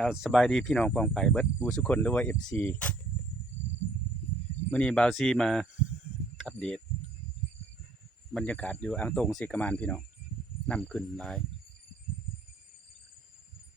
แล้วสบายดีพี่น้องปองไปเบิดบูสุคนหรือว่า FC มื้อนี้บ่าวซีมาอัปเดตบรรยากาศอยู่อ่างตงสิกะมานพี่น้องน้ำขึ้นหลาย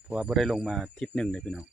เพราะว่าบ่ได้ลงมาทิศหนึ่งเลยพี่น้อง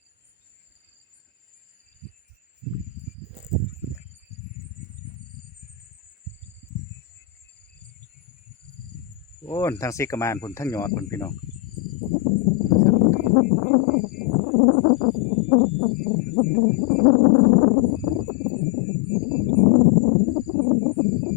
โอ้ทางสิกะมานพุ่นทั้งยอดพุ่นพี่น้อง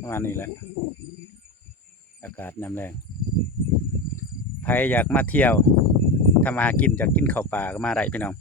ประมาณนี้แหละอากาศน้ำแรงใครอยากมาเที่ยวถ้ามากินอยากกินข้าวปลาก็มาได้พี่น้อง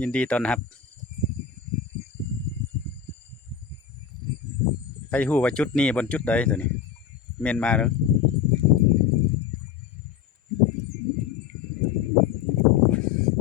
ยินดีต้อนรับไปฮู้ว่าจุดนี้บนจุดใดตัวนี้เมนมาแล้ว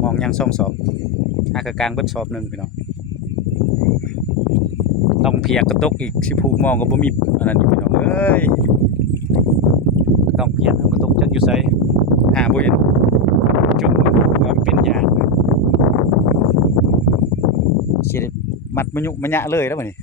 มองยังส่องสอบอากลางเบิดสอบหนึ่งพี่น้องต้องเพียกกระตกอีกสิผูกมองก็บ่มีอันนั้นพี่น้องเอ้ยต้องเพียกกระตกจักอยู่ไสหาบ่เห็นจุ่มว่ามันเป็นอย่างสิได้มัดมะยุมะยะเลยแล้วบัดนี้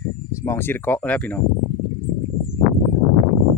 มองสิได้เกาะแล้วพี่น้อง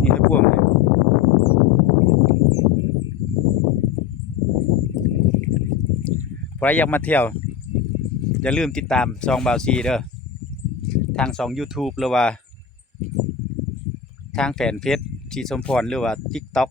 นี่ให้พวงเลยใครอยากมาเที่ยวอย่าลืมติดตามซองบ่าวซีเด้อทาง2 YouTube หรือว่าทางแฟนเพจชีสมพรหรือว่า TikTok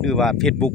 หรือว่า Facebook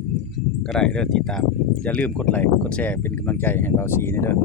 ก็ได้เด้อติดตามอย่าลืมกดไลค์กดแชร์เป็นกำลังใจให้บ่าวซีเด้อ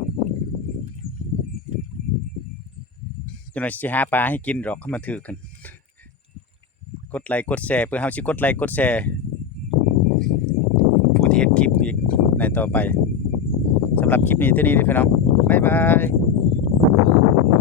จังได๋สิหาปลาให้กินดอกเข้ามาถือกันกดไลค์กดแชร์เพื่อเฮาสิกดไลค์กดแชร์ผู้ที่เฮ็ดคลิปอีกในต่อไปสำหรับคลิปนี้เท่านี้เด้อพี่น้องบ๊ายบาย